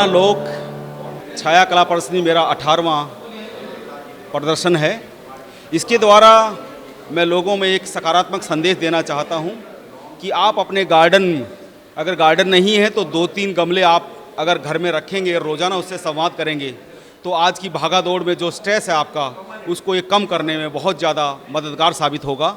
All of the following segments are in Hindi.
अपना लोक छाया कला प्रदर्शनी मेरा 18वां प्रदर्शन है। इसके द्वारा मैं लोगों में एक सकारात्मक संदेश देना चाहता हूं कि आप अपने गार्डन, अगर गार्डन नहीं है तो 2-3 गमले आप अगर घर में रखेंगे, रोज़ाना उससे संवाद करेंगे तो आज की भागा दौड़ में जो स्ट्रेस है आपका, उसको ये कम करने में बहुत ज़्यादा मददगार साबित होगा।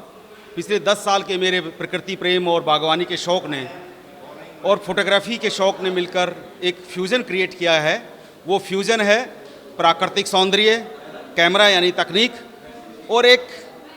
पिछले 10 साल के मेरे प्रकृति प्रेम और बागवानी के शौक़ ने और फोटोग्राफी के शौक़ ने मिलकर एक फ्यूज़न क्रिएट किया है। वो फ्यूज़न है प्राकृतिक सौंदर्य, कैमरा यानी तकनीक और एक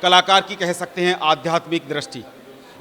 कलाकार की कह सकते हैं आध्यात्मिक दृष्टि।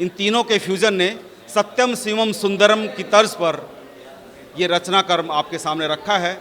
इन तीनों के फ्यूज़न ने सत्यम शिवम सुंदरम की तर्ज पर ये रचना कर्म आपके सामने रखा है,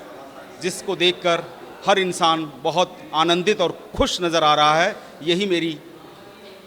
जिसको देखकर हर इंसान बहुत आनंदित और खुश नज़र आ रहा है। यही मेरी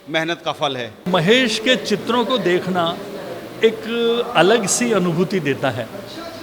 मेहनत का फल है। महेश के चित्रों को देखना एक अलग सी अनुभूति देता है,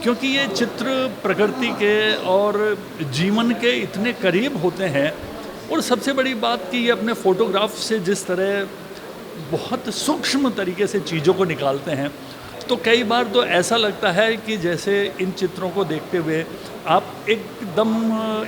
क्योंकि ये चित्र प्रकृति के और जीवन के इतने करीब होते हैं। और सबसे बड़ी बात कि ये अपने फ़ोटोग्राफ से जिस तरह बहुत सूक्ष्म तरीके से चीज़ों को निकालते हैं, तो कई बार तो ऐसा लगता है कि जैसे इन चित्रों को देखते हुए आप एकदम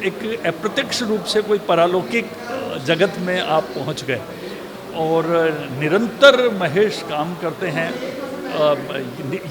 एक अप्रत्यक्ष रूप से कोई पारलौकिक जगत में आप पहुंच गए। और निरंतर महेश काम करते हैं।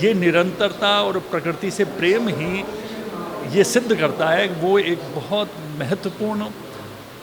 ये निरंतरता और प्रकृति से प्रेम ही ये सिद्ध करता है वो एक बहुत महत्वपूर्ण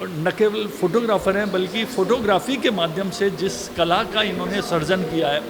न केवल फोटोग्राफर हैं, बल्कि फ़ोटोग्राफी के माध्यम से जिस कला का इन्होंने सर्जन किया है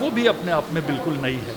वो भी अपने आप में बिल्कुल नई है।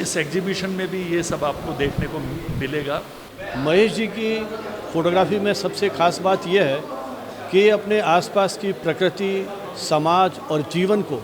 इस एग्जीबिशन में भी ये सब आपको देखने को मिलेगा। महेश जी की फ़ोटोग्राफी में सबसे ख़ास बात यह है कि अपने आसपास की प्रकृति, समाज और जीवन को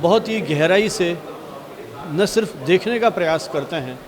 बहुत ही गहराई से न सिर्फ देखने का प्रयास करते हैं,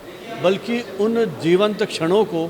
बल्कि उन जीवंत क्षणों को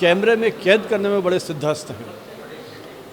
कैमरे में कैद करने में बड़े सिद्धहस्त हैं।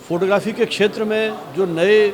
फ़ोटोग्राफी के क्षेत्र में जो नए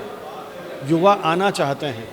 युवा आना चाहते हैं,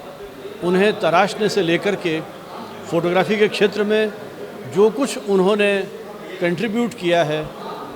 उन्हें तराशने से लेकर के फ़ोटोग्राफी के क्षेत्र में जो कुछ उन्होंने कंट्रीब्यूट किया है,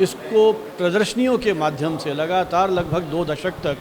इसको प्रदर्शनियों के माध्यम से लगातार लगभग 2 दशक तक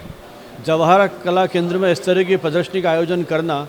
जवाहर कला केंद्र में इस तरह की प्रदर्शनी का आयोजन करना,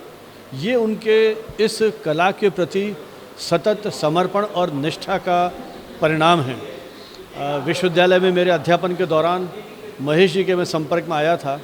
ये उनके इस कला के प्रति सतत समर्पण और निष्ठा का परिणाम है। विश्वविद्यालय में मेरे अध्यापन के दौरान महेश जी के मैं संपर्क में आया था।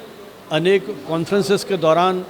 अनेक कॉन्फ्रेंसेस के दौरान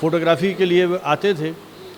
फ़ोटोग्राफी के लिए वे आते थे,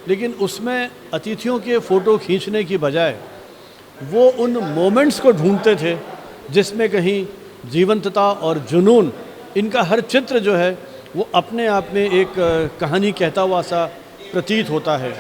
लेकिन उसमें अतिथियों के फ़ोटो खींचने की बजाय वो उन मोमेंट्स को ढूंढते थे जिसमें कहीं जीवंतता और जुनून, इनका हर चित्र जो है वो अपने आप में एक कहानी कहता हुआ सा प्रतीत होता है।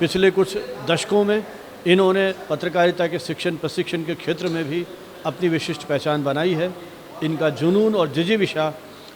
पिछले कुछ दशकों में इन्होंने पत्रकारिता के शिक्षण प्रशिक्षण के क्षेत्र में भी अपनी विशिष्ट पहचान बनाई है। इनका जुनून और जिजीविषा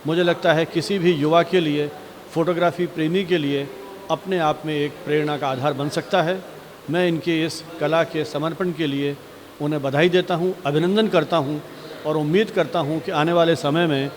मुझे लगता है किसी भी युवा के लिए, फ़ोटोग्राफी प्रेमी के लिए अपने आप में एक प्रेरणा का आधार बन सकता है। मैं इनके इस कला के समर्पण के लिए उन्हें बधाई देता हूं, अभिनंदन करता हूं और उम्मीद करता हूं कि आने वाले समय में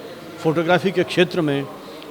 फ़ोटोग्राफी के क्षेत्र में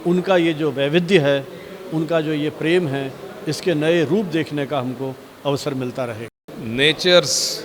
उनका ये जो वैविध्य है, उनका जो ये प्रेम है, इसके नए रूप देखने का हमको अवसर मिलता रहे। Nature's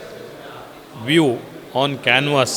view on canvas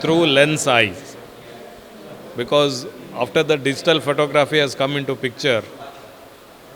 through lens eyes, because after the digital photography has come into picture,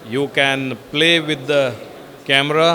you can play with the camera,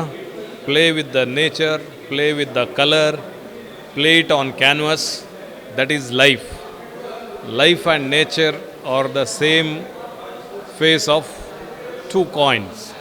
play with the nature, play with the color, play it on canvas. That is life. Life and nature are the same face of 2 coins.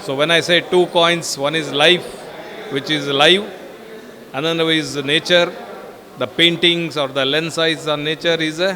So when I say 2 coins, one is life, which is live, another is nature. The paintings or the lens eyes on nature is a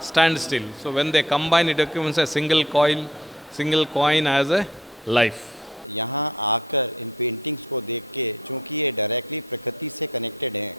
standstill. So when they combine, it becomes a single coin as a life. यहाँ आकर इन पेंटिंग्स को देख के, चूँकि ये डायरेक्टली प्रकृति से कनेक्टेड हैं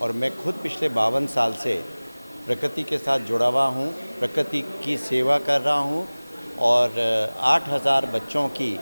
और मैं खुद पिछले 52 साल से प्रकृति के साथ जुड़ा हुआ हूँ, प्रकृति की सेवा कर रहा हूँ और 8000 बच्चों की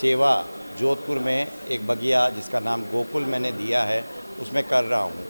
सेवा जोधपुर में एक बगिया जिसका नाम गोकुल मैंने दिया है, उसमें कर रहा हूँ।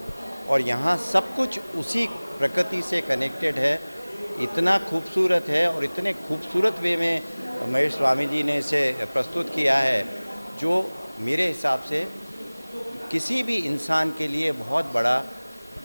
और यहाँ सब कुछ उसी प्रकृति से कनेक्टेड है। इतना खूबसूरत है और इतने खूबसूरत वे में महेश स्वामी जी ने इसे प्रस्तुत किया है, जो मेरे हिसाब से किसी भी इंसान के लिए बहुत बड़ा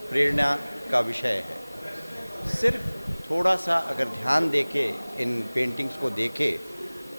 प्रेरणा का विषय है। सिर्फ थोड़ा सा अगर ध्यान देके इन पेंटिंग्स को देखे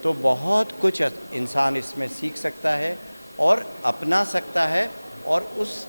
तो बहुत कुछ इंसान इसमें सीख सकता है और अपना सकता है, और उस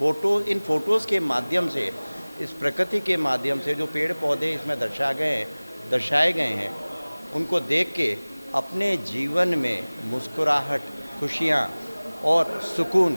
इन फ़ोटोज़ के माध्यम से, इस प्रकृति के माध्यम से जो पेड़ पौधे इसमें दर्शाए गए हैं, उनको देख के अपने जीवन में मुस्कुराहट, खुशियाँ और सुकून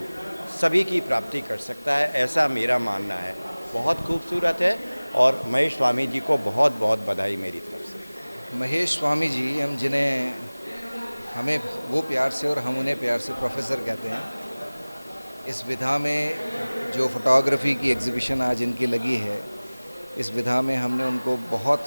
सभी की प्राप्ति कर सकता है, ऐसा मेरा मानना है। बहुत खूबसूरत है, और महेश स्वामी जी को बहुत बहुत बधाई मेरी तरफ से। महेश स्वामी जी, हमें वो प्यार से और हम उन्हें प्यार से प्रोफेसर कहते हैं। इस विधा में जो फोटोग्राफी की एग्ज़िबिशन आज इनकी लगी है, इस विधा में हमने उनको बहुत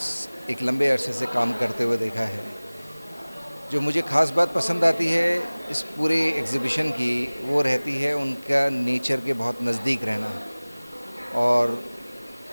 एक लंबे अरसे से काम करते हुए देखा है। जो मुझे ख़ास बात पसंद आती है इस पूरे एग्ज़िबिशन की, वो रहती है उनका नेचर के बहुत नज़दीक रहना, और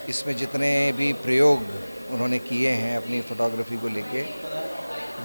इसमें जितने भी प्रयोग उन्होंने किए हैं अपनी फ़ोटोग्राफी को लेके,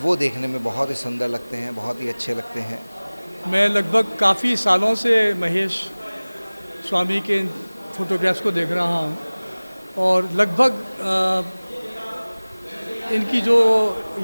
वो देखने में बहुत ही सुंदर लगते हैं, बहुत ही अच्छे लगते हैं। मैं लगभग काफ़ी सालों से महेश स्वामी के फ़ोटोग्राफ्स को देख रहा हूँ, और लगभग इनकी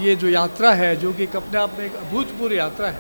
ये जो यात्रा है, जो कि अपने आप में एक अभूतपूर्व यात्रा है,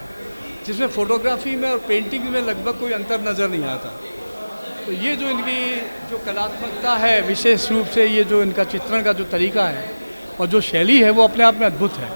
जिसमें फ़ोटोग्राफी में और पेंटिंग में लगभग कोई अंतर नज़र नहीं आता। तो ये जो इनकी जो कलात्मकता है, विशेष रूप से ये जो इनका चित्रण का जो तरीका है और जो शैली है, वो अपने आप में अद्भुत है।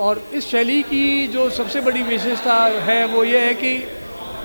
और इस शैली की जो सबसे बड़ी विशेषता है वो ये है कि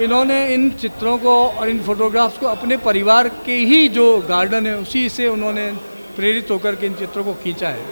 इन्होंने इन चित्रों को और इन फोटोग्राफ्स को अपने परिवार के ही जो गार्डन है उसी से उन्होंने प्रेरित होकर के इन चित्रों को खींचा है,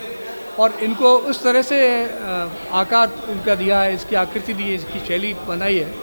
और इनको उस तरह से आकार उनका दिया है, इसकी आकृति दी है, इसकी शैली बनाई है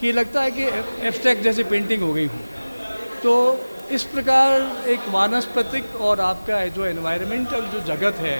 कि लगता है कि एब्स्ट्रैक्ट जैसे पेंटिंग हो गई हो। तो इस प्रकार एक वानस्पतिक और आपका जो एनवायरमेंटल जो जगत है,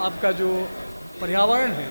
आपका जो पर्यावरण है,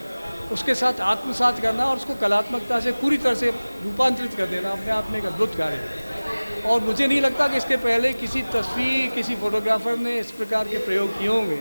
उसके साथ आत्मसात करना और उसको कलात्मकता से पूरी तरह से रूपांतरित कर देना अपने आप में एक अद्भुत कार्य है। और मुझे नहीं लगता कि इसके पहले किसी फोटोग्राफर ने इस प्रकार के प्रयोग किए होंगे।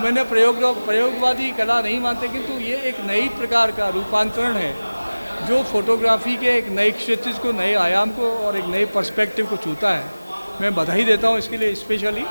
मैंने प्रयोगवादी कला नहीं मानते, किंतु ये एक नई प्रकार का रूपांतरण है जो फोटोग्राफी के एक नए क्षेत्र को, नए आयाम को और एक नए पर्सपेक्टिव को छूता है। मैं बधाई देता हूँ इसके लिए स्पेशली।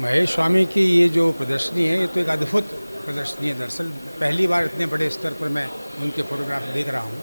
महेश स्वामी की ये जो प्रदर्शनी है, ये तो एक अद्भुत प्रदर्शनी है। दरअसल पहली बार इतने बड़े स्तर पर मैं उनके फोटोग्राफ देख रहा हूँ,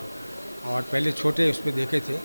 और पहले छोटे उस पर देखे थे,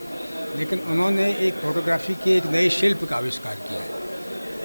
लेकिन उन्होंने एक फोटोग्राफी के एक नए शिल्प का आविष्कार किया है,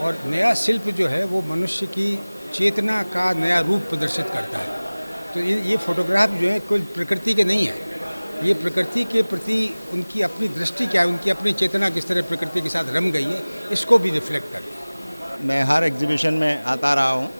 और नया शिल्प जो है वो मनुष्य की चेतना का नया रूप प्रदर्शित करता है। तो ये फोटोग्राफ जो है कोई प्रकृति के नहीं है, ये प्रकृति के प्रति उनकी अपनी दृष्टि क्या है, उनकी अपनी चेतना किस तरह प्रकृति के साथ रम गई है, इसको भी रिफ्लेक्ट करती है। मैं हर एग्जीबिशन में आता रहा हूँ,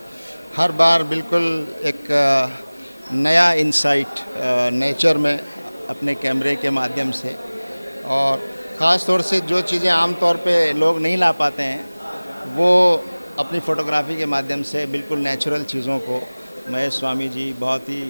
हर बार बिल्कुल एक नया इंसाइट नेचर में अपने कैमरे के माध्यम से, और ख़ास तौर से जो चीज़ें आम तौर पे लोग नहीं ला पाते हैं, वो अपनी फ़ोटोग्राफी के माध्यम से बिल्कुल नेचुरल चीज़ों को महेश स्वामी जी बहुत ही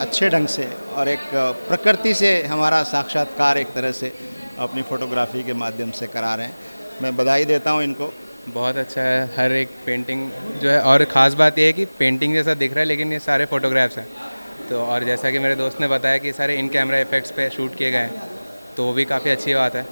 अच्छे ढंग से और एक प्रकृति से हमारा साक्षात्कार एक तरह से अपनी फ़ोटोग्राफी के माध्यम से करा रहे हैं। मैं बधाई देता हूं इनको। बहुत अच्छा है, हर एक पेंटिंग जो है, और ख़ास बात यह है कि पेंटिंग जैसा दिख रहा है लेकिन ये सारे फ़ोटोग्राफ्स हैं। तो और जैसा कि मेरे दोस्त ने बताया कि सारे इन कैमरा इफ़ेक्ट्स पे शूट किए गए हैं, तो वो भी काफ़ी अच्छी बात है।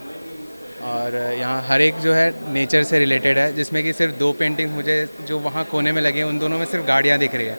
और यहाँ हर एक जो है नेचर से रिलेटेड है, जिसमें कि सिर्फ 2 पेंटिंग्स मुझे जो वहाँ कोने में लगी हैं, उन दोनों में सिर्फ गाड़ियाँ दिख रही है।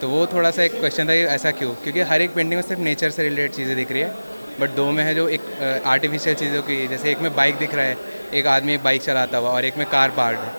तो वो थोड़ा सा एक क्वेश्चन था कि ऐसा क्यों, क्योंकि हर एक पेंटिंग में सिर्फ नेचर से रिलेटेड चीज़ें दिख रही है, बट 2 में है जो एक आर्टिफिशियल चीज़ों की, जैसे एक में बाइक दिख रहा है, एक आदमी एक बाइक चलाता हुआ, और एक में कार पार्क है।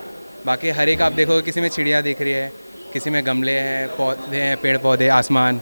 बाकी हर एक आप देखोगे किसी में चिड़िया दिख रही है, किसी में गमले हैं, पौधे हैं, पेड़ पौधे, आसमान।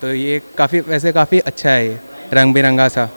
तो ये काफ़ी अच्छा है, ये रंग बिरंगा सा,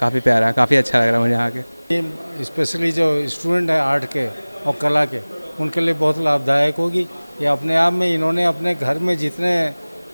काफ़ी प्यारा, काफ़ी अच्छा लग रहा है मुझे यहाँ के। ये स्पेशली जो स्टूडेंट है आर्ट के और कला के, उनके लिए बहुत लाभदायक होगी। ये अपने आप में इन्होंने अपने घर में जितने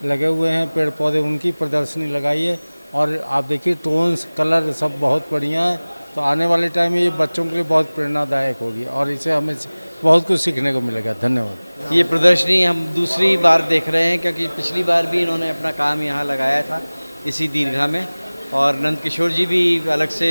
लगे हुए हैं पेड़ पौधे, उनकी प्रदर्शनी लगाई है, और आप देखिए टोन्स, कलर सब बहुत बढ़िया है। तो आने वाले टाइम में ये बच्चों के लिए बहुत प्रेरणादायक होगी, और इसे हमें बहुत कुछ सीखने को मिलेगा। धन्यवाद। ये प्रदर्शनी हम दूसरी बार देख रहे हैं, क्योंकि पिछली बार भी इन्होंने अपना काम यहाँ लगाया था इसी दीर्घा में, और नंद किशोर जी भी अलग से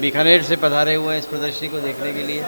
बीकानेर से पधारे हुए हैं इस प्रदर्शनी को देखने के लिए,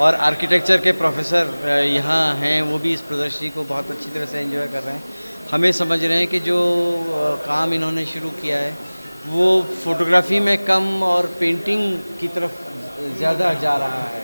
और आर्किटेक्चर के प्रोफेसर यहाँ हैं, वो भी इस प्रदर्शनी को बहुत अच्छी तरह से एंजॉय कर रहे हैं। हमें समझ रहे हैं कि जो काम इन्होंने शुरू किया है वो फ़ोटोग्राफी में कम और पेंटिंग की तरफ ज़्यादा जा रहा है।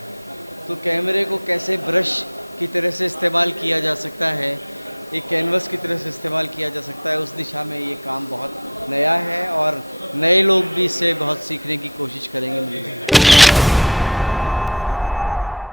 तो कैमरे को कैसे ब्रश की तरह से इस्तेमाल किया जा सकता है, एक कैनवस की तरह से इस्तेमाल किया जा सकता है, उस दिशा में ये काम बहुत नया है और नए लोग भी इससे बहुत सीखने की कोशिश करेंगे मुझे लगता है।